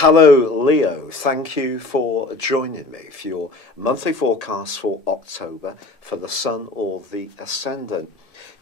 Hello Leo, thank you for joining me for your monthly forecast for October for the Sun or the Ascendant.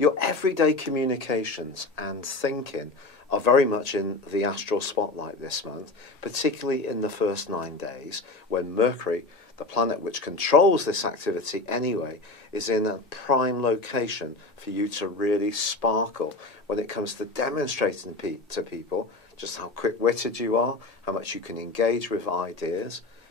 Your everyday communications and thinking are very much in the astral spotlight this month, particularly in the first 9 days when Mercury, the planet which controls this activity anyway, is in a prime location for you to really sparkle when it comes to demonstrating to people just how quick-witted you are, how much you can engage with ideas,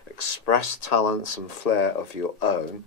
express talents and flair of your own.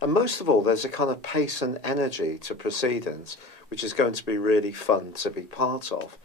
And most of all, there's a kind of pace and energy to proceedings, which is going to be really fun to be part of.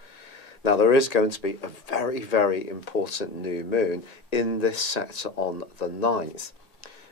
Now, there is going to be a very, very important new moon in this sector on the 9th.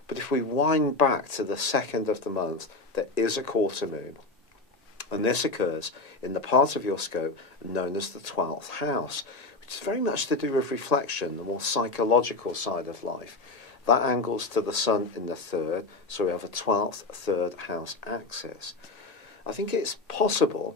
But if we wind back to the 2nd of the month, there is a quarter moon. And this occurs in the part of your scope known as the 12th house, which is very much to do with reflection, the more psychological side of life. That angles to the Sun in the 3rd, so we have a 12th, 3rd house axis. I think it's possible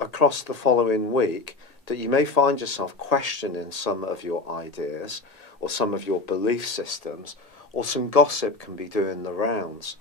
across the following week that you may find yourself questioning some of your ideas or some of your belief systems, or some gossip can be doing the rounds.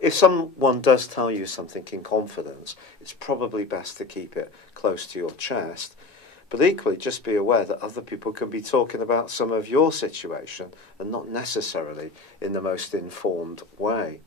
If someone does tell you something in confidence, it's probably best to keep it close to your chest. But equally, just be aware that other people can be talking about some of your situation and not necessarily in the most informed way.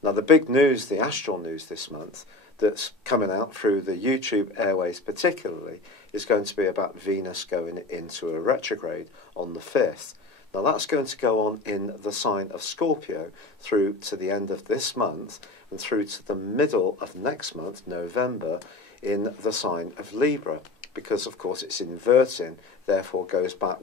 Now, the big news, the astral news this month, that's coming out through the YouTube airways particularly, is going to be about Venus going into a retrograde on the 5th. Now that's going to go on in the sign of Scorpio through to the end of this month and through to the middle of next month, November, in the sign of Libra, because of course it's inverting, therefore goes back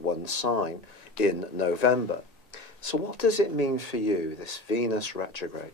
one sign in November. So what does it mean for you, this Venus retrograde?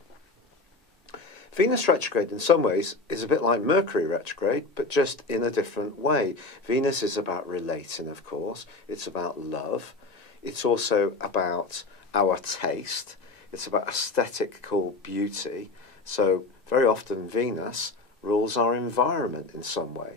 Venus retrograde in some ways is a bit like Mercury retrograde, but just in a different way. Venus is about relating, of course. It's about love. It's also about our taste. It's about aesthetical beauty. So very often Venus rules our environment in some way.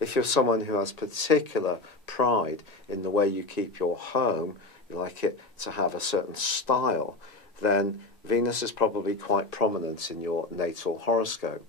If you're someone who has particular pride in the way you keep your home, you like it to have a certain style, then Venus is probably quite prominent in your natal horoscope.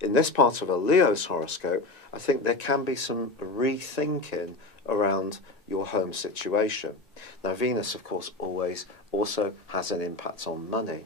In this part of a Leo's horoscope, I think there can be some rethinking around your home situation. Now, Venus, of course, always also has an impact on money.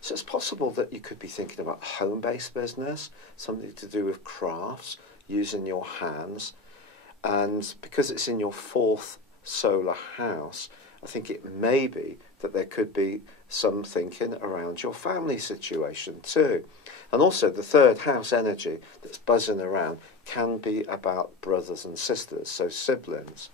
So it's possible that you could be thinking about home-based business, something to do with crafts, using your hands. And because it's in your 4th solar house, I think it may be that there could be some thinking around your family situation too. And also the 3rd house energy that's buzzing around can be about brothers and sisters, so siblings.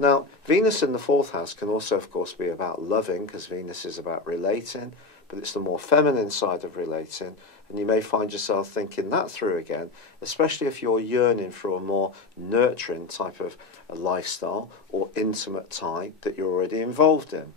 Now, Venus in the 4th house can also, of course, be about loving, because Venus is about relating, but it's the more feminine side of relating, and you may find yourself thinking that through again, especially if you're yearning for a more nurturing type of a lifestyle or intimate tie that you're already involved in.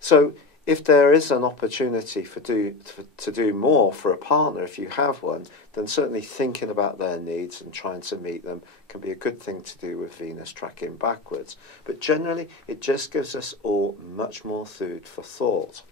So if there is an opportunity to do more for a partner, if you have one, then certainly thinking about their needs and trying to meet them can be a good thing to do with Venus tracking backwards. But generally, it just gives us all much more food for thought.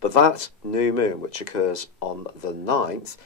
But that new moon, which occurs on the 9th,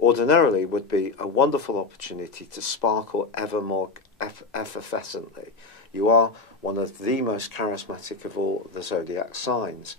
ordinarily would be a wonderful opportunity to sparkle ever more effervescently. You are one of the most charismatic of all the zodiac signs.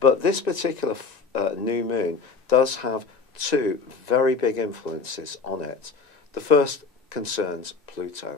But this particular new moon does have 2 very big influences on it. The first concerns Pluto.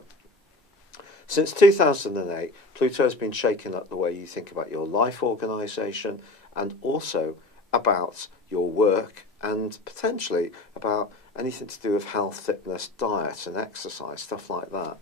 Since 2008, Pluto has been shaking up the way you think about your life organisation and also about your work and potentially about anything to do with health, fitness, diet and exercise, stuff like that.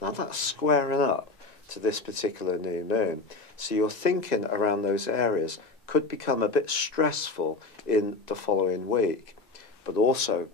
Now that's squaring up to this particular new moon. So your thinking around those areas could become a bit stressful in the following week. But also,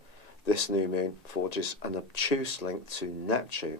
this new moon forges an obtuse link to Neptune.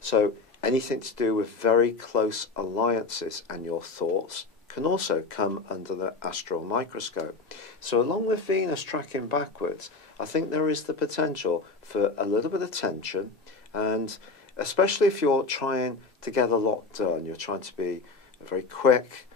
So anything to do with very close alliances and your thoughts can also come under the astral microscope. So along with Venus tracking backwards, I think there is the potential for a little bit of tension and especially if you're trying to get a lot done. You're trying to be very quick,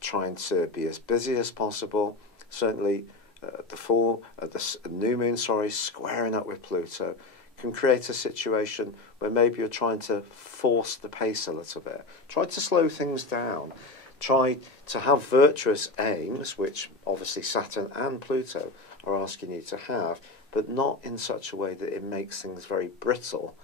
trying to be as busy as possible. Certainly, the new moon, squaring up with Pluto can create a situation where maybe you're trying to force the pace a little bit. Try to slow things down. Try to have virtuous aims, which obviously Saturn and Pluto are asking you to have, but not in such a way that it makes things very brittle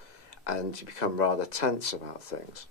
and you become rather tense about things.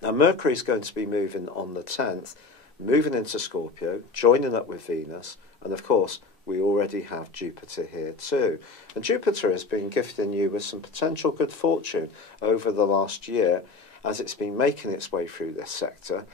Now, Mercury is going to be moving on the 10th, moving into Scorpio, joining up with Venus, and of course, we already have Jupiter here too. And Jupiter has been gifting you with some potential good fortune over the last year as it's been making its way through this sector.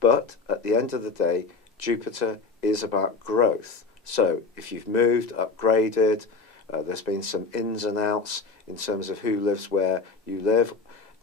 But at the end of the day, Jupiter is about growth. So if you've moved, upgraded, there's been some ins and outs in terms of who lives where you live,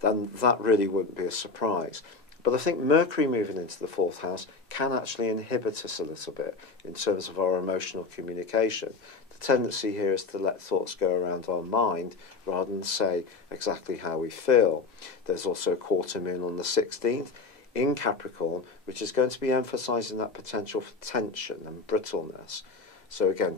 then that really wouldn't be a surprise. But I think Mercury moving into the 4th house can actually inhibit us a little bit in terms of our emotional communication. The tendency here is to let thoughts go around our mind rather than say exactly how we feel. There's also a quarter moon on the 16th in Capricorn, which is going to be emphasising that potential for tension and brittleness. So again,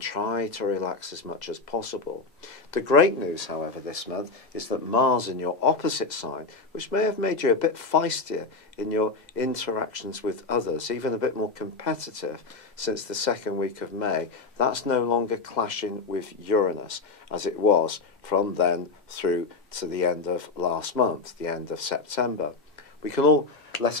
try to relax as much as possible. The great news, however, this month is that Mars in your opposite sign, which may have made you a bit feistier in your interactions with others, even a bit more competitive since the 2nd week of May, that's no longer clashing with Uranus, as it was from then through to the end of last month, the end of September. We can all let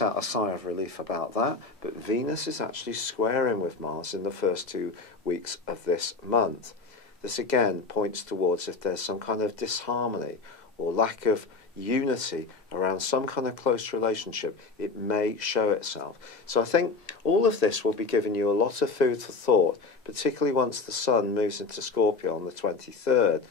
out a sigh of relief about that, but Venus is actually squaring with Mars in the first 2 weeks of this month. This again points towards if there's some kind of disharmony or lack of unity around some kind of close relationship, it may show itself. So I think all of this will be giving you a lot of food for thought, particularly once the Sun moves into Scorpio on the 23rd.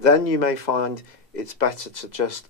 Then you may find it's better to just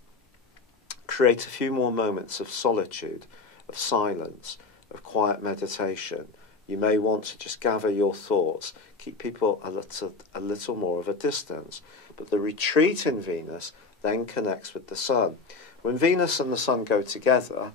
create a few more moments of solitude, of silence, of quiet meditation. You may want to just gather your thoughts, keep people a little more of a distance. But the retreat in Venus then connects with the Sun. When Venus and the Sun go together,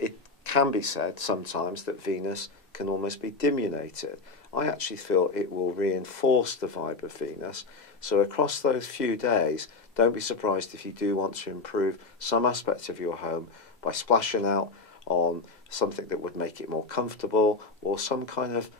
it can be said sometimes that Venus can almost be diminuted. I actually feel it will reinforce the vibe of Venus. So across those few days, don't be surprised if you do want to improve some aspect of your home by splashing out on something that would make it more comfortable, or some kind of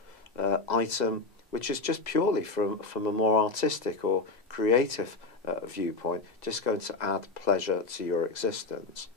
item which is just purely from a more artistic or creative viewpoint, just going to add pleasure to your existence.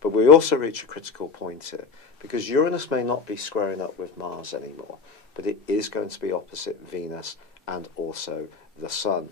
But we also reach a critical point here, because Uranus may not be squaring up with Mars anymore, but it is going to be opposite Venus and also the Sun.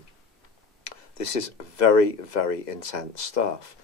This is very, very intense stuff.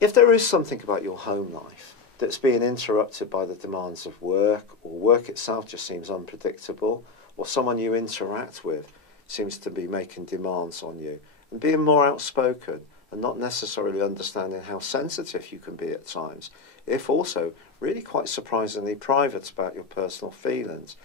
If there is something about your home life that's being interrupted by the demands of work, or work itself just seems unpredictable, or someone you interact with seems to be making demands on you, and being more outspoken and not necessarily understanding how sensitive you can be at times, if also really quite surprisingly private about your personal feelings,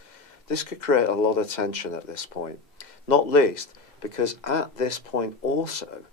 this could create a lot of tension at this point. Not least because at this point also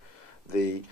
the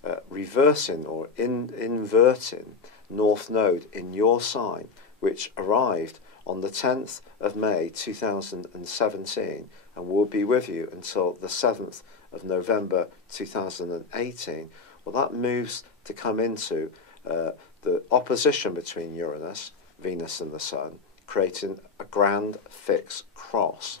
reversing or inverting North Node in your sign, which arrived on the 10th of May 2017 and will be with you until the 7th of November 2018, well, that moves to come into the opposition between Uranus, Venus and the Sun, creating a grand fixed cross.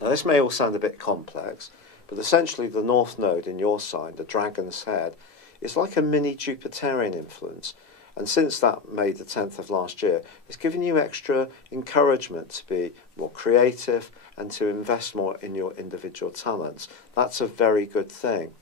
Now, this may all sound a bit complex, but essentially the North Node in your sign, the Dragon's Head, is like a mini Jupiterian influence. And since that May the 10th of last year, it's given you extra encouragement to be more creative and to invest more in your individual talents. That's a very good thing.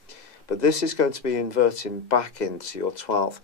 But this is going to be inverting back into your 12th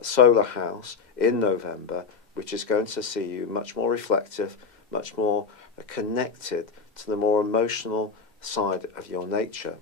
solar house in November, which is going to see you much more reflective, much more connected to the more emotional side of your nature.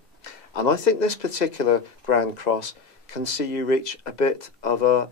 And I think this particular Grand Cross can see you reach a bit of a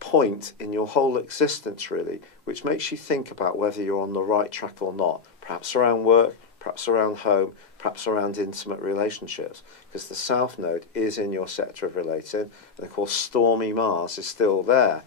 point in your whole existence, really, which makes you think about whether you're on the right track or not, perhaps around work, perhaps around home, perhaps around intimate relationships, because the South Node is in your sector of relating, and of course stormy Mars is still there.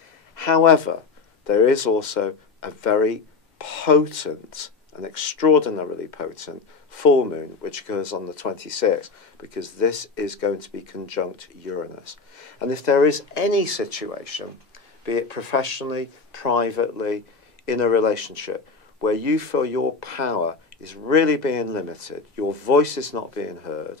However, there is also a very potent, an extraordinarily potent full moon, which occurs on the 26th, because this is going to be conjunct Uranus. And if there is any situation, be it professionally, privately, in a relationship, where you feel your power is really being limited, your voice is not being heard,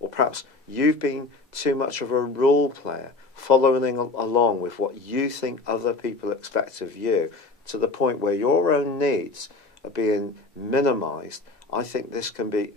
or perhaps you've been too much of a role player, following along with what you think other people expect of you, to the point where your own needs are being minimized, I think this can be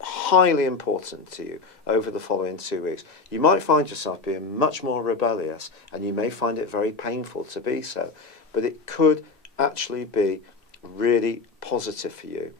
highly important to you over the following 2 weeks. You might find yourself being much more rebellious, and you may find it very painful to be so, but it could actually be really positive for you,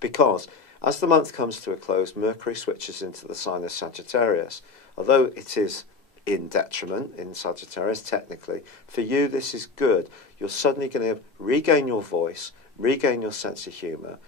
because as the month comes to a close, Mercury switches into the sign of Sagittarius. Although it is in detriment in Sagittarius technically, for you this is good. You're suddenly going to regain your voice, regain your sense of humour,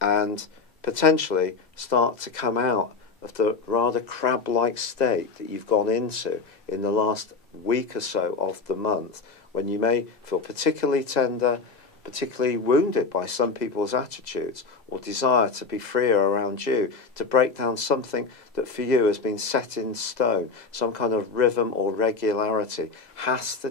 and potentially start to come out of the rather crab-like state that you've gone into in the last week or so of the month, when you may feel particularly tender, particularly wounded by some people's attitudes, or desire to be freer around you, to break down something that for you has been set in stone, some kind of rhythm or regularity has to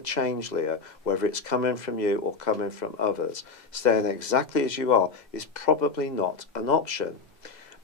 change, Leo, whether it's coming from you or coming from others. Staying exactly as you are is probably not an option.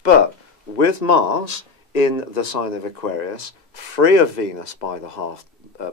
But with Mars in the sign of Aquarius, free of Venus by the half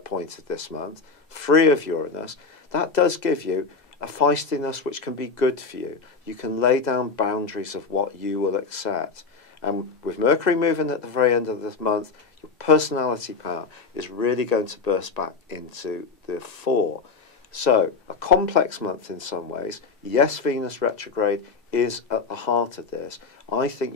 point of this month, free of Uranus, that does give you a feistiness which can be good for you. You can lay down boundaries of what you will accept. And with Mercury moving at the very end of this month, your personality power is really going to burst back into the fore. So, a complex month in some ways. Yes, Venus retrograde is at the heart of this. I think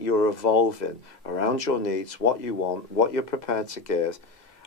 you're evolving around your needs, what you want, what you're prepared to give,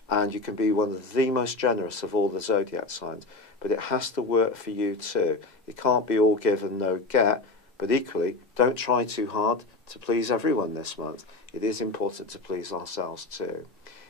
and you can be one of the most generous of all the zodiac signs. But it has to work for you too. It can't be all give and no get, but equally, don't try too hard to please everyone this month. It is important to please ourselves too.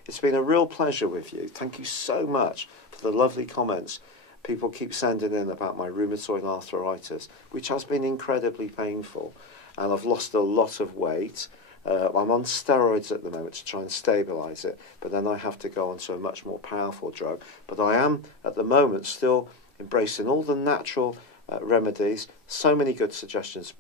It's been a real pleasure with you. Thank you so much for the lovely comments people keep sending in about my rheumatoid arthritis, which has been incredibly painful, and I've lost a lot of weight. I'm on steroids at the moment to try and stabilise it, but then I have to go on to a much more powerful drug. But I am, at the moment, still embracing all the natural remedies, so many good suggestions,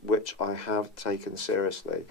which I have taken seriously.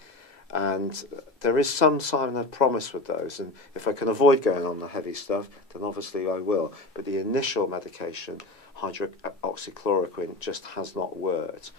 And there is some sign of promise with those, and if I can avoid going on the heavy stuff, then obviously I will. But the initial medication, hydroxychloroquine, just has not worked.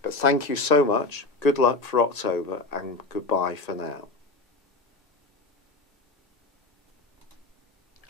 But thank you so much, good luck for October, and goodbye for now.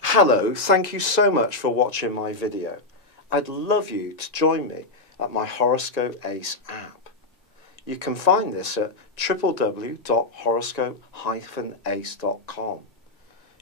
Hello, thank you so much for watching my video. I'd love you to join me at my Horoscope Ace app. You can find this at www.horoscope-ace.com.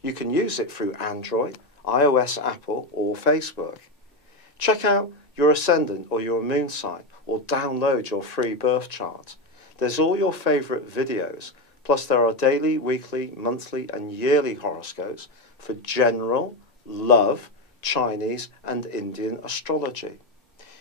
You can use it through Android, iOS, Apple, or Facebook. Check out your ascendant or your moon sign, or download your free birth chart. There's all your favourite videos, plus there are daily, weekly, monthly and yearly horoscopes for general, love, Chinese and Indian astrology.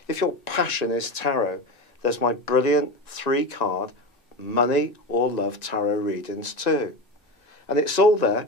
If your passion is tarot, there's my brilliant 3-card money or love tarot readings too. And it's all there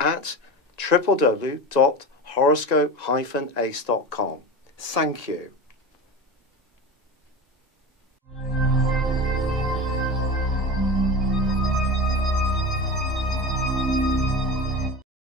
at www.horoscope-ace.com. Thank you.